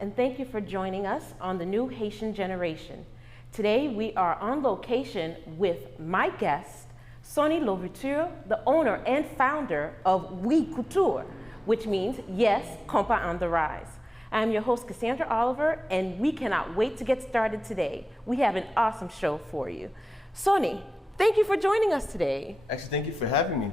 and thank you for joining us on the New Haitian Generation. Today we are on location with my guest, Sonny Louverture, the owner and founder of Oui KOTR, which means Yes, Konpa on the Rise. I'm your host, Cassandra Oliver, and we cannot wait to get started today. We have an awesome show for you. Sonny, thank you for joining us today. Actually, thank you for having me.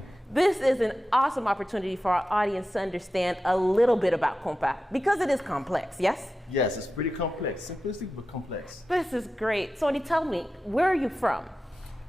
This is an awesome opportunity for our audience to understand a little bit about Konpa, because it is complex, yes? Yes, it's pretty complex. Simplistic, but complex. This is great. Sonny, tell me, where are you from?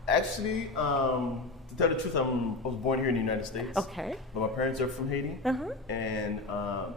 Actually, to tell the truth, I was born here in the United States. Okay. But my parents are from Haiti. And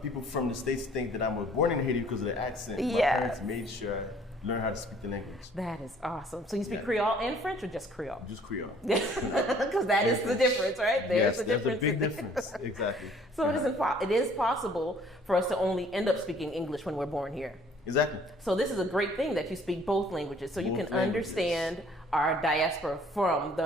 people from the States think that I was born in Haiti because of the accent. My parents made sure I learned how to speak the language. That is awesome. So you speak Creole and French, or just Creole? Just Creole. Because that is the difference, right? There's the difference. There's a big difference, exactly. So it is possible for us to only end up speaking English when we're born here. Exactly. So this is a great thing that you speak both languages, so you can understand our diaspora from the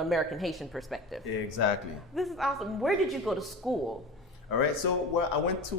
American Haitian perspective. Exactly. This is awesome. Where did you go to school? All right, so I went to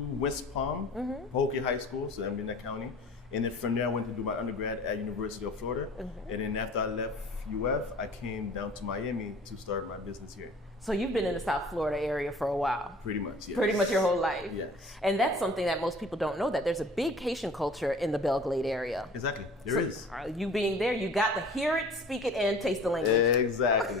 West Palm, Hokie High School, so I'm in that county. And then from there, I went to do my undergrad at University of Florida. And then after I left UF, I came down to Miami to start my business here. So you've been in the South Florida area for a while. Pretty much, yes. Pretty much your whole life. Yes. And that's something that most people don't know, that there's a big Haitian culture in the Belgrade area. Exactly, there is. You being there, you got to hear it, speak it, and taste the language. Exactly,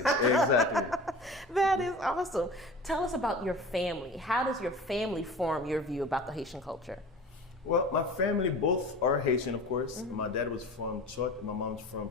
exactly. That is awesome. Tell us about your family. How does your family form your view about the Haitian culture? Well, my family both are Haitian, of course. My dad was from Chot, and my mom's from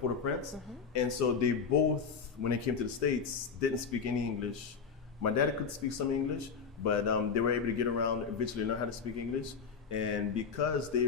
Port-au-Prince. And so they both, when they came to the States, didn't speak any English. My dad could speak some English, but they were able to get around, eventually learn how to speak English. And because they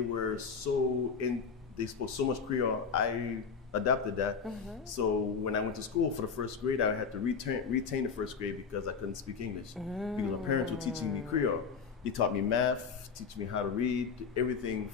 spoke so much Creole, I adapted that. So when I went to school for the first grade, I had to retain the first grade because I couldn't speak English. Because my parents were teaching me Creole. They taught me math, teach me how to read, everything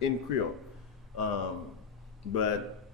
in Creole. But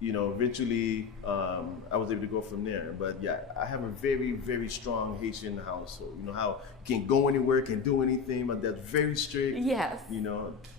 eventually I was able to go from there. But yeah, I have a very, very strong Haitian household. You know how you can't go anywhere, can't do anything, but that's very strict. Yes.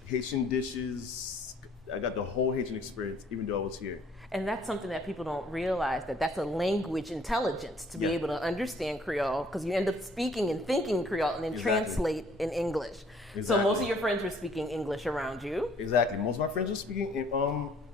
Haitian dishes. I got the whole Haitian experience, even though I was here. And that's something that people don't realize, that that's a language intelligence to be able to understand Creole, because you end up speaking and thinking Creole and then translate in English. So most of your friends were speaking English around you. Exactly. Most of my friends were speaking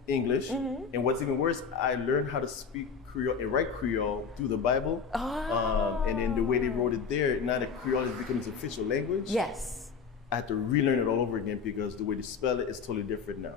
English. And what's even worse, I learned how to speak Creole and write Creole through the Bible. And then the way they wrote it there, now that Creole has become its official language. Yes. I had to relearn it all over again because the way they spell it is totally different now.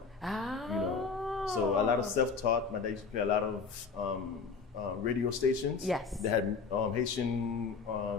So a lot of self-taught. My dad used to play a lot of radio stations. Yes. They had Haitian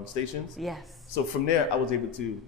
stations. Yes. So from there, I was able to,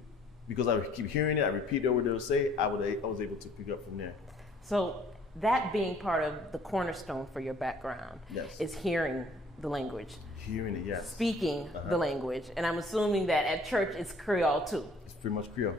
because I would keep hearing it, I repeated what they would say, I was able to pick up from there. So that being part of the cornerstone for your background is hearing the language. Hearing it, yes. Speaking the language. And I'm assuming that at church it's Creole too. Pretty much Creole.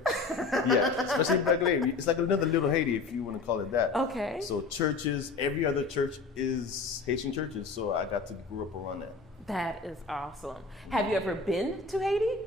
Yeah, especially Black Lady. It's like another little Haiti, if you want to call it that. Okay. So churches, every other church is Haitian churches, so I got to grow up around that. That is awesome. Have you ever been to Haiti?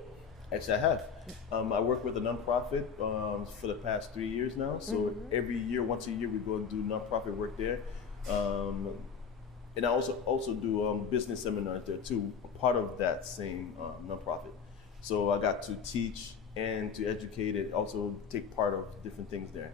Actually, I have. I work with a nonprofit for the past 3 years now. So every year, once a year, we go and do nonprofit work there. And I also do business seminars there too, part of that same nonprofit. So I got to teach and to educate and also take part of different things there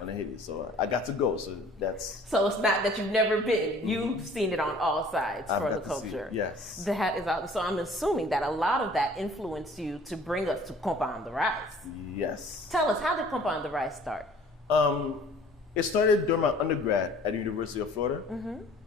on Haiti. So I got to go, so that's... So it's not that you've never been, you've seen it on all sides for the culture. Yes. That is awesome. So I'm assuming that a lot of that influenced you to bring us to Konpa on the Rise. Yes. Tell us, how did Konpa on the Rise start? It started during my undergrad at the University of Florida.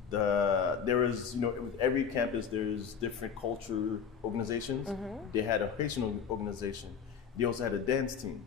There was, with every campus, there's different culture organizations. They had a Haitian organization. They also had a dance team.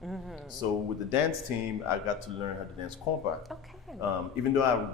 So with the dance team, I got to learn how to dance Konpa. Okay. Even though I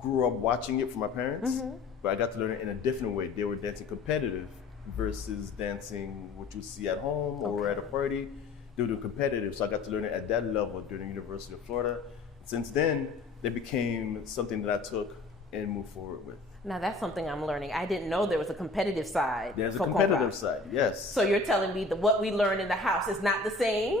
grew up watching it from my parents, but I got to learn it in a different way. They were dancing competitive versus dancing what you see at home or at a party. They were doing competitive, so I got to learn it at that level during the University of Florida. Since then, they became something that I took and move forward with. Now that's something I'm learning. I didn't know there was a competitive side. There's a for competitive Konpa. side, yes. So you're telling me that what we learn in the house is not the same?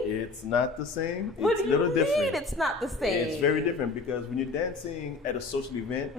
It's not the same. What It's do a you little mean different. it's not the same? It's very different because when you're dancing at a social event,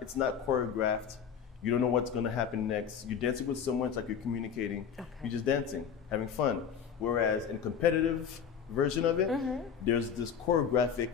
it's not choreographed. You don't know what's going to happen next. You're dancing with someone, it's like you're communicating. Okay. You're just dancing, having fun. Whereas in competitive version of it, there's this choreographic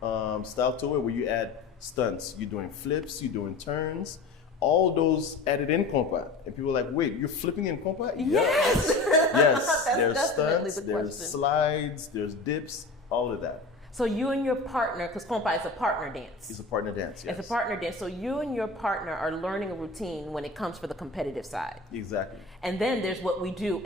style to it where you add stunts. You're doing flips, you're doing turns. All those added in Konpa. And people are like, wait, you're flipping in Konpa? Yes! Yes, That's there's definitely stunts, the there's question. slides, there's dips, all of that. So you and your partner, because Konpa is a partner dance. It's a partner dance, yes. It's a partner dance. So you and your partner are learning a routine when it comes for the competitive side. Exactly. And then there's what we do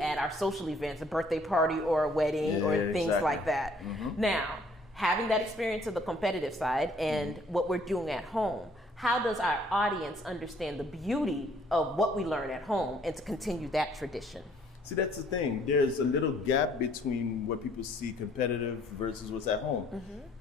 at our social events, a birthday party or a wedding or things exactly. like that. Now, having that experience of the competitive side and what we're doing at home, how does our audience understand the beauty of what we learn at home and to continue that tradition? See, that's the thing. There's a little gap between what people see competitive versus what's at home.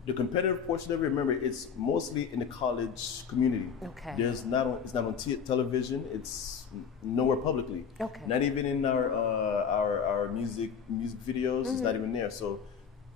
The competitive portion of it, remember, it's mostly in the college community. Okay. It's not on television. It's nowhere publicly. Okay. Not even in our music videos. It's not even there. So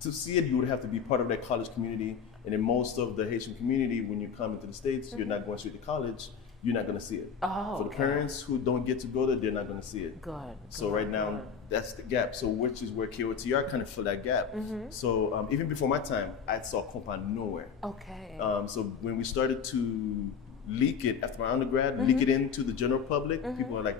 to see it, you would have to be part of that college community. And in most of the Haitian community, when you come into the States, you're not going straight to college. You're not going to see it. Oh, For the parents who don't get to go there, they're not going to see it. Good. So right now, that's the gap. So which is where KOTR kind of filled that gap. So even before my time, I saw Konpa nowhere. Okay. So when we started to leak it after my undergrad, leak it into the general public, people are like,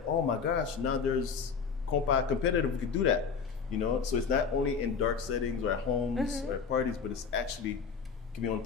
oh my gosh, now there's Konpa competitive, we could do that. You know, so it's not only in dark settings or at homes or at parties, but it's actually can be on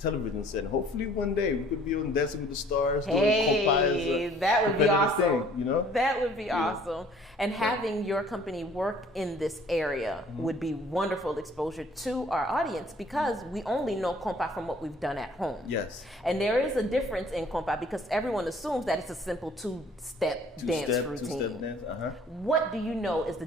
television set. And hopefully one day we could be on Dancing with the Stars. Hey, that would be awesome. Thing, you know? That would be awesome. And having your company work in this area would be wonderful exposure to our audience because we only know Konpa from what we've done at home. Yes. And there is a difference in Konpa because everyone assumes that it's a simple two-step dance routine. Two-step dance, What do you know is the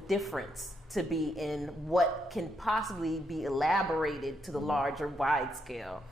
difference to be in what can possibly be elaborated to the larger wide scale?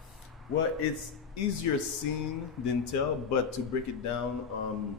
Well, it's easier seen than tell, but to break it down,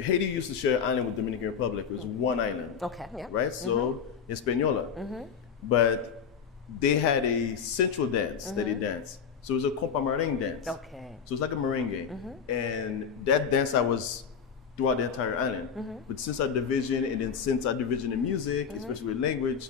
Haiti used to share an island with Dominican Republic. It was one island. Okay, yeah. Right? So, Hispaniola. But they had a central dance that they danced. So it was a Konpa merengue dance. Okay. So it's like a merengue. And that dance I was throughout the entire island. But since our division, and then since our division in music, especially with language,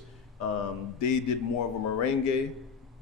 they did more of a merengue,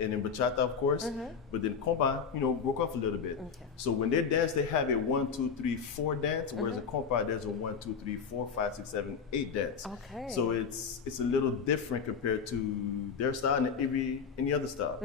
and then bachata, of course. But then Konpa, broke off a little bit. Okay. So when they dance, they have a 1, 2, 3, 4 dance, whereas in Konpa, there's a 1, 2, 3, 4, 5, 6, 7, 8 dance. Okay. So it's a little different compared to their style and any other style.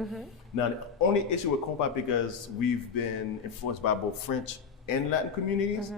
Now, the only issue with Konpa, because we've been influenced by both French and Latin communities,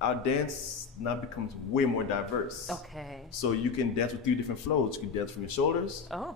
our dance now becomes way more diverse. Okay. So you can dance with 3 different flows. You can dance from your shoulders, Oh.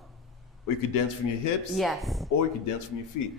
or you could dance from your hips, Yes. or you could dance from your feet,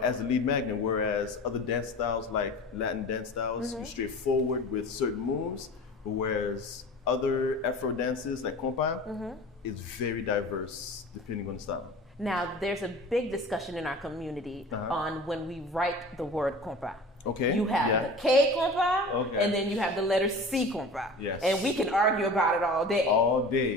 as a lead magnet, whereas other dance styles like Latin dance styles, you're straightforward with certain moves, but whereas other Afro dances like Konpa is very diverse depending on the style. Now, there's a big discussion in our community on when we write the word Konpa. Okay. You have the K Konpa, Okay. and then you have the letter C Konpa. Yes. And we can argue about it all day. All day.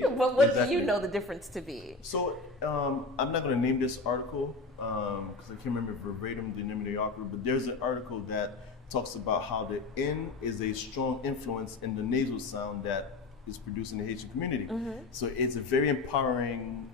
But what Exactly. do you know the difference to be? So I'm not going to name this article because I can't remember verbatim the name of the author, but there's an article that talks about how the N is a strong influence in the nasal sound that is produced in the Haitian community. So it's a very empowering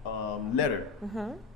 letter.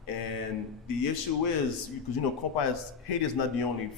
And the issue is, because Konpa Haiti is not the only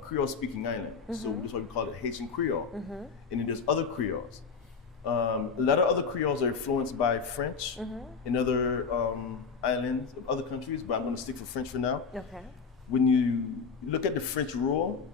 Creole speaking island. So that's why we call it Haitian Creole. And then there's other Creoles. A lot of other Creoles are influenced by French in other islands, other countries, but I'm going to stick for French for now. Okay. When you look at the French rule,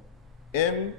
N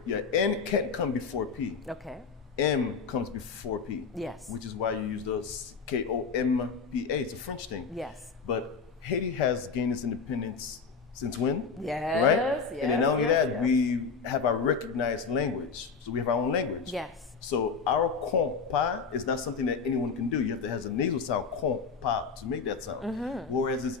can't come before P. Okay. M comes before P. Yes. Which is why you use those Konpa. It's a French thing. Yes. But Haiti has gained its independence since when? Yes. Right? Yes. And then not only that, yes. we have our recognized language. So we have our own language. Yes. So our Konpa is not something that anyone can do. You have to have a nasal sound, Konpa, to make that sound. Whereas it's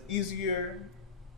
easier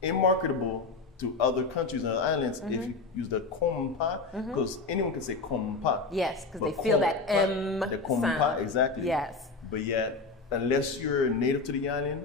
and marketable to other countries and islands if you use the kompa, because anyone can say kompa. Yes, because they feel that M the kompa, sound. exactly. Yes. But yet, unless you're native to the island,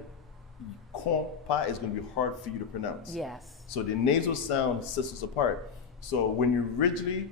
kompa is going to be hard for you to pronounce. Yes. So the nasal sound sets us apart. So when you originally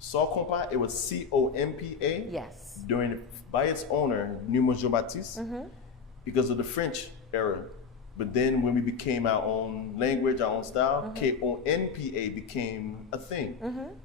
saw kompa, it was C-O-M-P-A. Yes. By its owner, Numa Jean-Baptiste, because of the French era. But then when we became our own language, our own style, K-O-N-P-A became a thing.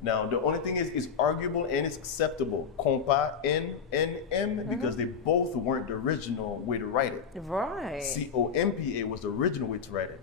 Now, the only thing is, it's arguable and it's acceptable. Kompa, N-N-M, because they both weren't the original way to write it. Right. C-O-M-P-A was the original way to write it.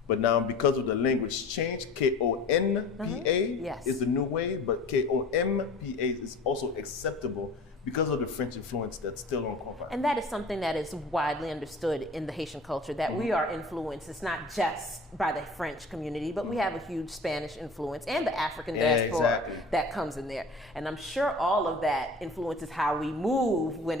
But now, because of the language change, K-O-N-P-A is the new way, but K-O-M-P-A is also acceptable because of the French influence that's still on kompa. And that is something that is widely understood in the Haitian culture, that we are influenced. It's not just by the French community, but we have a huge Spanish influence and the African diaspora that comes in there. And I'm sure all of that influences how we move when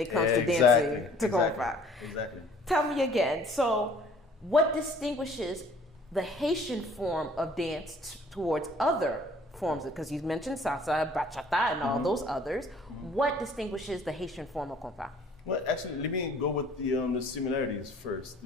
it comes to dancing to kompa. Exactly. Tell me again, so what distinguishes the Haitian form of dance towards other forms? Because you mentioned salsa, bachata, and all those others. What distinguishes the Haitian form of kompa? Well, actually, let me go with the similarities first.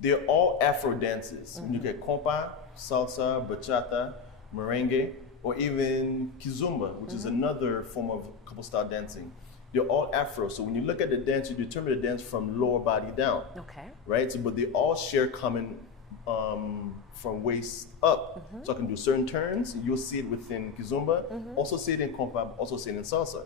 They're all Afro dances. When you get kompa, salsa, bachata, merengue, or even kizomba, which is another form of couple style dancing. They're all Afro. So when you look at the dance, you determine the dance from lower body down. Okay. Right? So, but they all share common from waist up. So I can do certain turns. You'll see it within kizomba, also see it in kompa, also see it in salsa.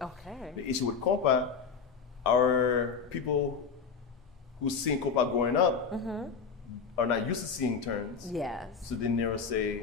Okay. The issue with kompa, our people who sing kompa growing up are not used to seeing turns. Yes. So then they'll say,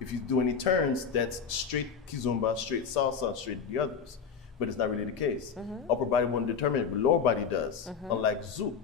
if you do any turns, that's straight kizomba, straight salsa, straight the others. But it's not really the case. Upper body won't determine it, but lower body does, unlike zouk.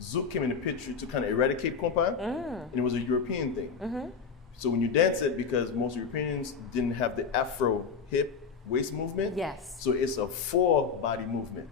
Zouk came in the picture to kind of eradicate kompa, and it was a European thing. So when you dance it, because most Europeans didn't have the Afro hip waist movement, so it's a full body movement.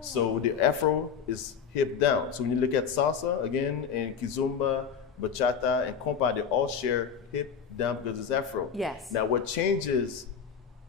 So the Afro is hip down. So when you look at salsa, again, and kizomba, bachata, and kompa, they all share hip down because it's Afro. Yes. Now what changes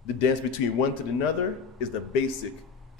the dance between one to another is the basic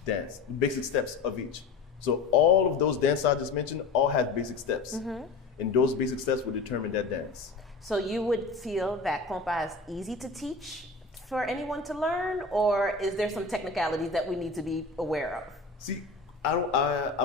dance, the basic steps of each. So all of those dances I just mentioned all have basic steps. And those basic steps will determine that dance. So you would feel that kompa is easy to teach for anyone to learn, or is there some technicalities that we need to be aware of? See, I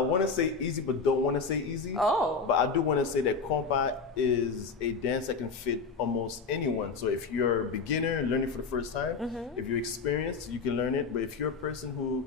want to say easy, but don't want to say easy. But I do want to say that kompa is a dance that can fit almost anyone. So if you're a beginner learning for the first time, if you're experienced, you can learn it. But if you're a person who,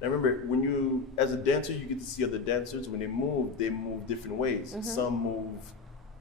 now remember, when you, as a dancer, you get to see other dancers. When they move different ways. Some move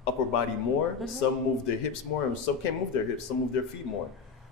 upper body more, some move their hips more, and some can't move their hips, some move their feet more.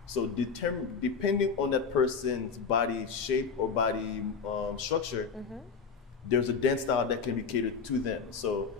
So depending on that person's body shape or body structure, there's a dance style that can be catered to them. So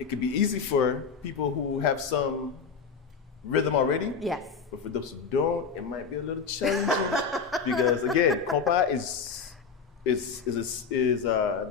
it can be easy for people who have some rhythm already. Yes. But for those who don't, it might be a little challenging because again, kompa is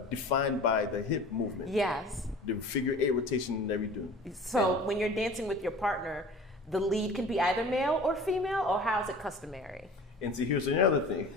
defined by the hip movement. Yes. The figure 8 rotation that we do. So when you're dancing with your partner, the lead can be either male or female, or how is it customary? And see, here's another thing,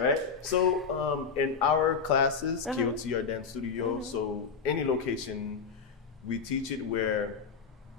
right? So in our classes, KOTR Dance Studio, so any location, we teach it where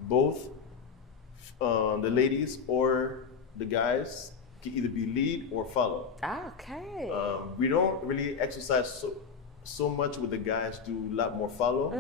both the ladies or the guys can either be lead or follow. Okay. We don't really exercise so much with the guys, do a lot more follow,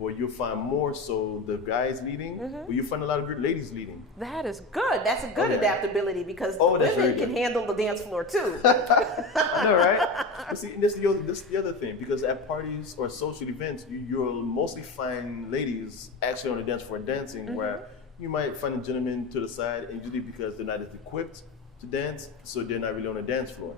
but you'll find more so the guys leading, but you'll find a lot of good ladies leading. That is good. That's a good adaptability because women can handle the dance floor too. I know, right? But see, this is the other thing, because at parties or social events, you'll mostly find ladies actually on the dance floor dancing, where you might find a gentleman to the side, and usually because they're not as equipped to dance, so they're not really on the dance floor.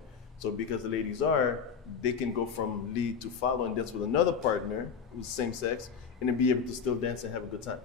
So because the ladies are, they can go from lead to follow and dance with another partner who's same sex, and then be able to still dance and have a good time.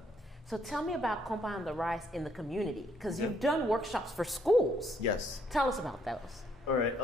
So tell me about Kompa on the Rise in the community, because you've done workshops for schools. Yes. Tell us about those. All right,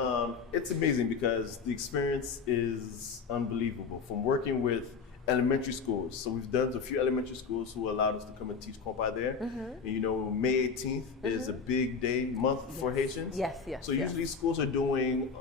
it's amazing because the experience is unbelievable. From working with elementary schools. So we've done a few elementary schools who allowed us to come and teach Konpa there. And, you know, May 18th is a big day, month for Haitians. Yes, yes. So usually schools are doing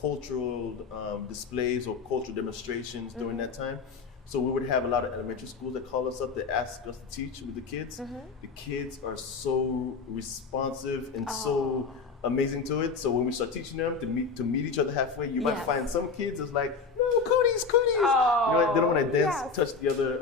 cultural displays or cultural demonstrations during that time. So we would have a lot of elementary schools that call us up to ask us to teach with the kids. The kids are so responsive and so amazing to it. So when we start teaching them to meet each other halfway, you might find some kids is like, no, cooties. You know, they don't want to dance, touch the other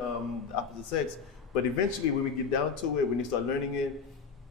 the opposite sex. But eventually, when we get down to it, when you start learning it,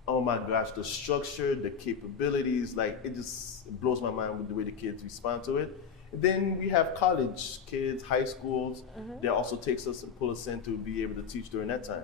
oh my gosh, the structure, the capabilities, like it just blows my mind with the way the kids respond to it. And then we have college kids, high schools, that also takes us and pull us in to be able to teach during that time.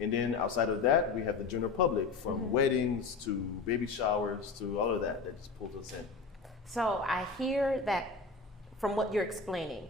And then outside of that, we have the general public, from weddings to baby showers to all of that just pulls us in. So I hear that from what you're explaining,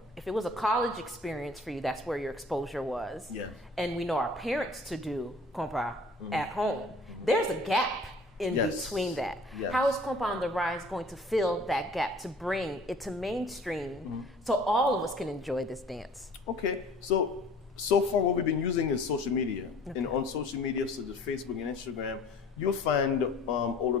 if it was a college experience for you, that's where your exposure was. Yeah. And we know our parents to do Konpa at home. There's a gap in between that. How is Konpa on the Rise going to fill that gap to bring it to mainstream so all of us can enjoy this dance? Okay, so far what we've been using is social media. And on social media, such as Facebook and Instagram, you'll find older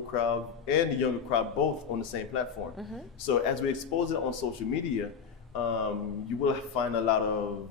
crowd and the younger crowd both on the same platform. So as we expose it on social media, you will find a lot of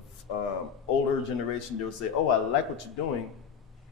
older generation. They'll say, oh, I like what you're doing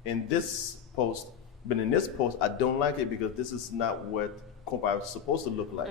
in this post, but in this post, I don't like it because this is not what Konpa is supposed to look like.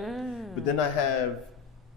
But then I have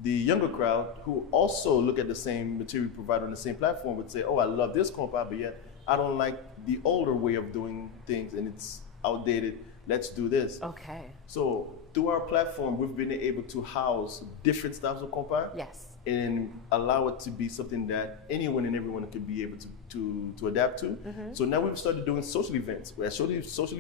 the younger crowd who also look at the same material provided on the same platform would say, oh, I love this Konpa, but yet I don't like the older way of doing things and it's outdated. Let's do this. Okay. So through our platform, we've been able to house different styles of Konpa. Yes. And allow it to be something that anyone and everyone can be able to adapt to. So now we've started doing social events. At social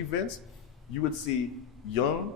events, you would see young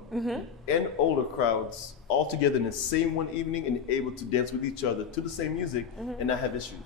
and older crowds all together in the same one evening and able to dance with each other to the same music and not have issues.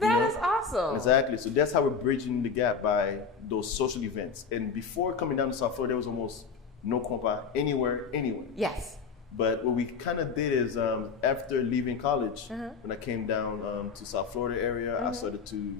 That is awesome. Exactly. So that's how we're bridging the gap by those social events. And before coming down to South Florida, there was almost no Konpa anywhere. Yes. But what we kind of did is after leaving college, when I came down to South Florida area, I started to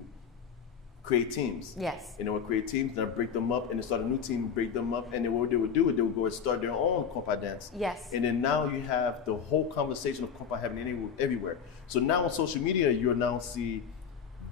create teams. Yes. And then we'll create teams, then I break them up, and then start a new team, break them up, and then what they would do is they would go and start their own Konpa dance. Yes. And then now you have the whole conversation of Konpa happening everywhere. So now on social media, you'll now see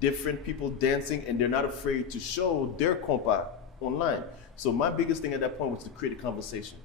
different people dancing, and they're not afraid to show their Konpa online. So my biggest thing at that point was to create a conversation.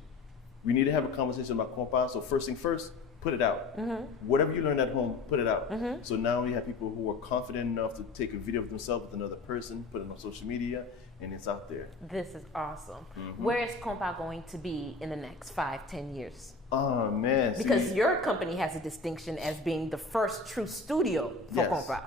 We need to have a conversation about Konpa. So first thing first, put it out. Whatever you learned at home, put it out. So now we have people who are confident enough to take a video of themselves with another person, put it on social media, and it's out there. This is awesome. Where is Konpa going to be in the next 5-10 years? Oh man. Because your company has a distinction as being the first true studio for Konpa.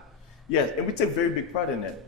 Yes, and we take very big pride in that.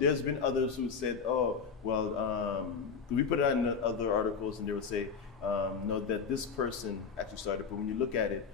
There's been others who said, oh, well, we put it out in other articles and they would say, no, that this person actually started, but when you look at it,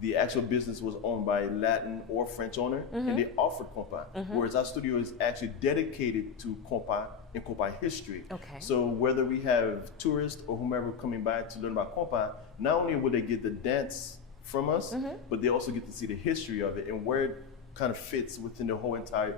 the actual business was owned by Latin or French owner, and they offered Konpa, whereas our studio is actually dedicated to Konpa and Konpa history. Okay. So whether we have tourists or whomever coming by to learn about Konpa, not only will they get the dance from us, but they also get to see the history of it and where it kind of fits within the whole entire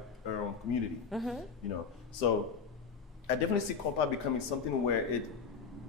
community. You know, so I definitely see Konpa becoming something where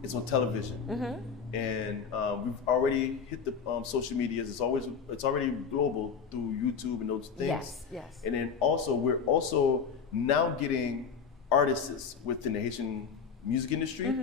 it's on television, and we've already hit the social medias. It's already global through YouTube and those things. Yes, yes. And then also we're also now getting artists within the Haitian music industry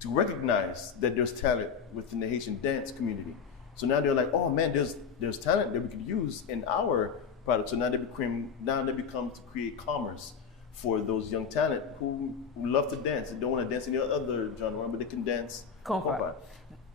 to recognize that there's talent within the Haitian dance community. So now they're like, oh man, there's talent that we could use in our product. So now they become to create commerce for those young talent who love to dance and don't want to dance any other genre, but they can dance Konpa.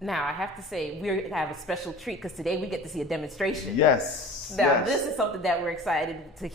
Now, I have to say, we have a special treat because today we get to see a demonstration. Yes. Now, this is something that we're excited to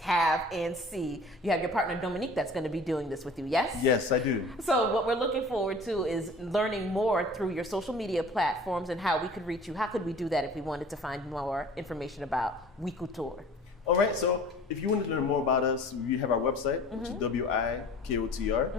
have, and see. You have your partner, Dominique, that's going to be doing this with you, yes? Yes, I do. So what we're looking forward to is learning more through your social media platforms and how we could reach you. How could we do that if we wanted to find more information about KOTR? All right, so if you want to learn more about us, we have our website, which is WIKOTR.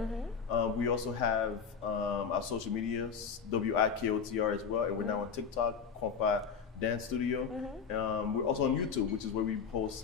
We also have our social medias, WIKOTR as well, and we're now on TikTok, Konpa dance studio. We're also on YouTube, which is where we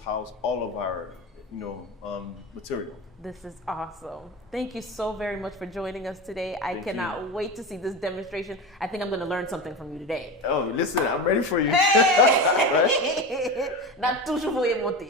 house all of our, material. This is awesome. Thank you so very much for joining us today. I cannot wait to see this demonstration. I think I'm going to learn something from you today. Oh, listen, I'm ready for you. Hey! Not toujours voyer monter.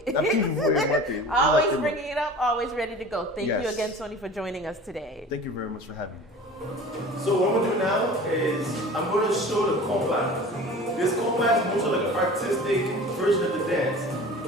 Always bringing it up, always ready to go. Thank you again, Sony, for joining us today. Thank you very much for having me. So what I'm going to do now is I'm going to show the kompa. This kompa is more like an artistic version of the dance.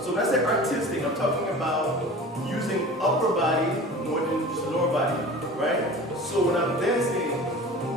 So when I say artistic, I'm talking about using upper body more than just lower body, right? So when I'm dancing,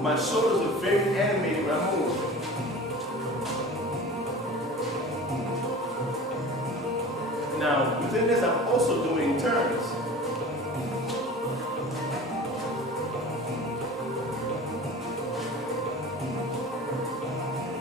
my shoulders are very animated when I move. Now, within this, I'm also doing turns.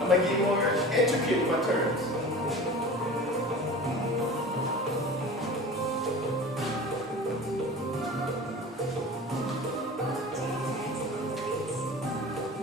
I'm going to get more intricate with my turns.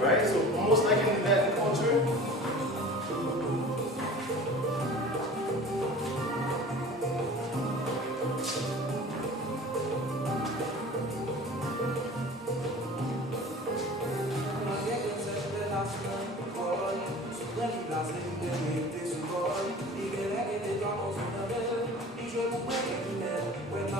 Right, so almost like in the Latin culture.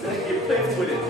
Then get playful with it.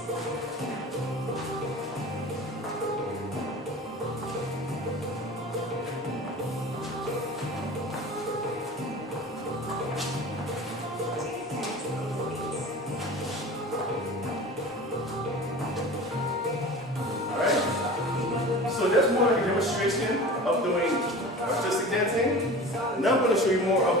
So that's more like a demonstration of doing artistic dancing. Now I'm going to show you more of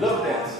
love dance.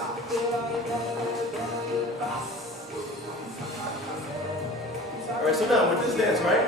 Alright, so now with this dance, right?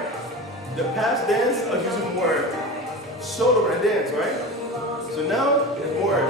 The past dance are using more shoulder and dance, right? So now it's more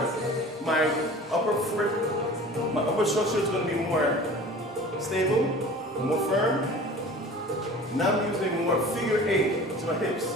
my upper structure is going to be more stable, more firm. Now I'm using more figure 8 to my hips.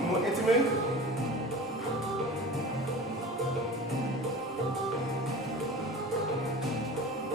More intimate.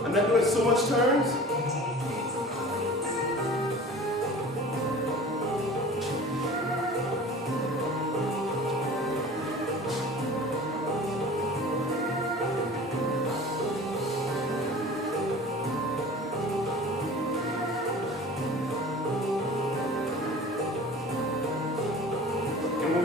I'm not doing so much turns.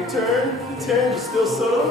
Turn, the turn is still subtle.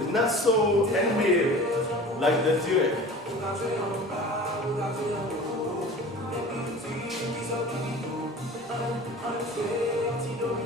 It's not so animated like the duet.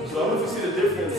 So I don't know if you see the difference.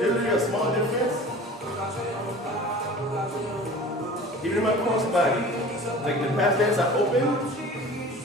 There's really a small difference. Even in my cross body, like the past dance I open,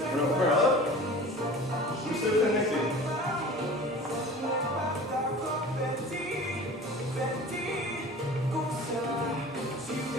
when I turn up, we're still connected.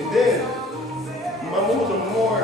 And then, my moves are more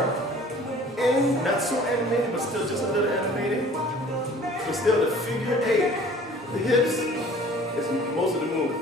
not so animated, but still just a little animated. But still the figure 8, the hips, is most of the move.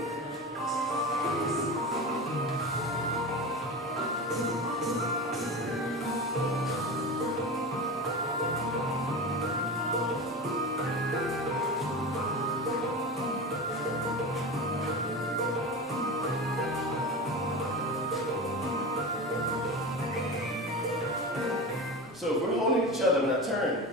So if we're holding each other when I turn,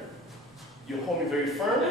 you hold me very firm.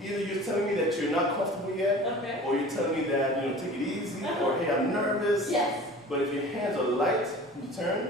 Either you're telling me that you're not comfortable yet, or you're telling me that, take it easy, or hey, I'm nervous. Yes. But if your hands are light when you turn,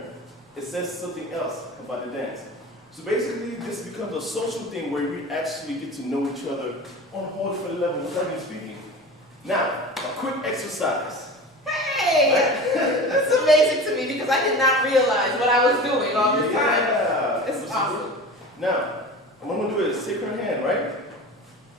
it says something else about the dance. So basically, this becomes a social thing where we actually get to know each other on a whole different level, without speaking. Now, a quick exercise. Hey, that's amazing to me because I did not realize what I was doing all this time. This is awesome. Now, what I'm going to do is take her hand, right?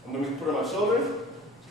I'm going to put her on my shoulder.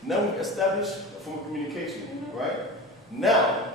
Now we've established a form of communication, right? Now,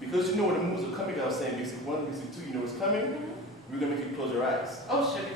because you know where the moves are coming, I was saying basic 1, basic 2, you know what's coming, we're going to make you close your eyes. Oh, shit.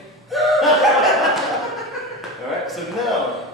All right, so now,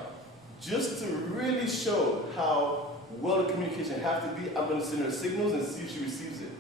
just to really show how well the communication have to be, I'm going to send her signals and see if she receives it.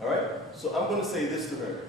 All right, so I'm going to say this to her.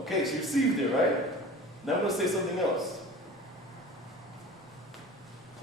Okay, she received it, right? Now I'm going to say something else.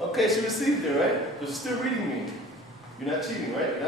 Okay, she received it, right? But she's still reading me. You're not cheating, right?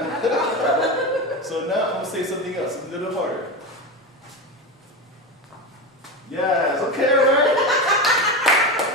So now I'm going to say something else, a little harder. Yes, okay, right?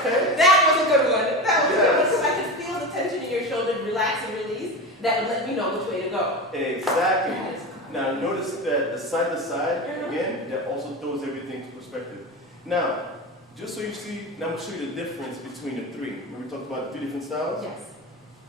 Okay. That was a good one. That was a good one because I could feel the tension in your shoulder relax and release. That would let me know which way to go. Exactly. Yes. Now notice that the side to side, again, that also throws everything to perspective. Now, just so you see, now I'm going to show you the difference between the three. Remember we talked about the 3 different styles? Yes.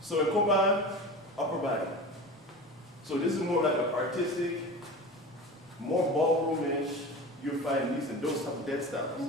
So in Konpa, upper body. So this is more like an artistic, more ballroom-ish. You'll find these and those type of dance styles.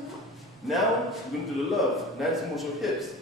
Now, we're going to do the love. Now it's more your hips.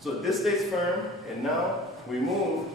So this stays firm, and now we move,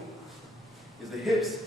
is the hips.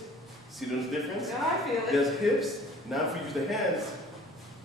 See those difference? Yeah, I feel it. There's hips. Now if we use the hands,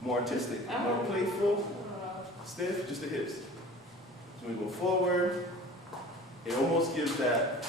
more artistic, more playful, stiff, just the hips. So we go forward, it almost gives that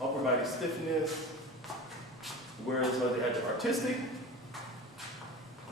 upper body stiffness, whereas they had the artistic.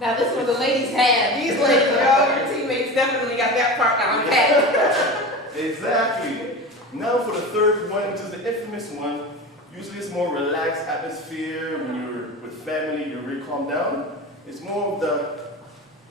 Now this one the ladies had. These ladies, your teammates definitely got that part down pat. Exactly. Now for the third one, which is the infamous one, usually it's more relaxed atmosphere. When you're with family, you're really calm down. It's more of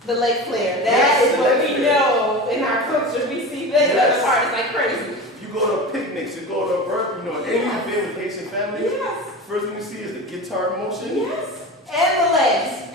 the leg flare. That Yes, is what we know in our culture. We see this other part is like crazy. You go to picnics, you go to a birthday, you know, any event with Haitian family, Yes. first thing you see is the guitar motion. Yes. And the legs.